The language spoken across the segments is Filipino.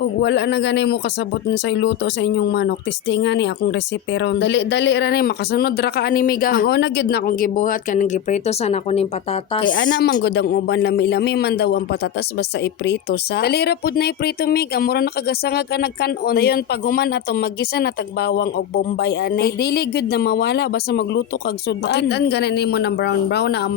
Ug wala na ganay mo kasabot sa iluto sa inyong manok. Testingan ni akong resiperon. Dali-dali ra ni makasunod ra ka ani miga. Ang una gyud na akong gibuhat kanang giprito sa nako ning patatas. Kay ana man gud ang uban lami-lami man daw ang patatas basta iprito sa. Dali ra pud na iprito mig, amura nakagasangag ka nagkanon. Dayon pag human ato magisa na tagbawang og bombay ani. Kay dili gyud na mawala basta magluto kag sudan. Makitaan ganan nimo na brown na ang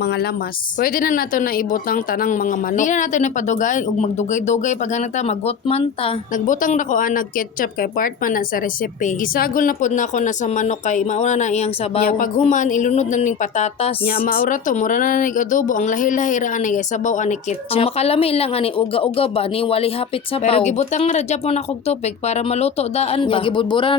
mga lamas. Pwede na nato na ibutang tanang mga manok. Di na nato na padugay og magdugay-dugay pag ganita magutman ta. Nagbutang na ko anag ketchup kay part man na sa recipe. Gisagol na pod na ako na sa manok kay mauna na iyang sabaw. Nya pag human ilunod na ning patatas. Nya maura to mura na ning adobo ang lahi-lahi ra ani kay sabaw ani ketchup. Ang makalami lang ani uga-uga ba ni wali hapit sabaw. Pero gibutang ra jud po na kog tubig para maluto daan ba. Nya gibudburan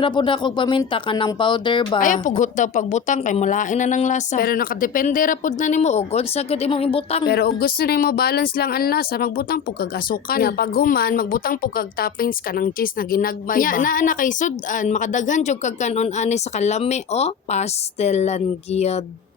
na po na kog paminta kanang powder ba. Ay pugot daw pagbutang kay mulain na ng lasa. Pero nakadepende ra pod na nimo og unsa gyud imong ibutang. Pero og gusto nimo balance lang ang lasa magbutang pug kag asukal. Nya pag human magbutang pug kag toppings kanang cheese na ginagbay ba. Nya naa kay sudan makadaghan jud kag kanon ani sa kalami o pastelan gyud.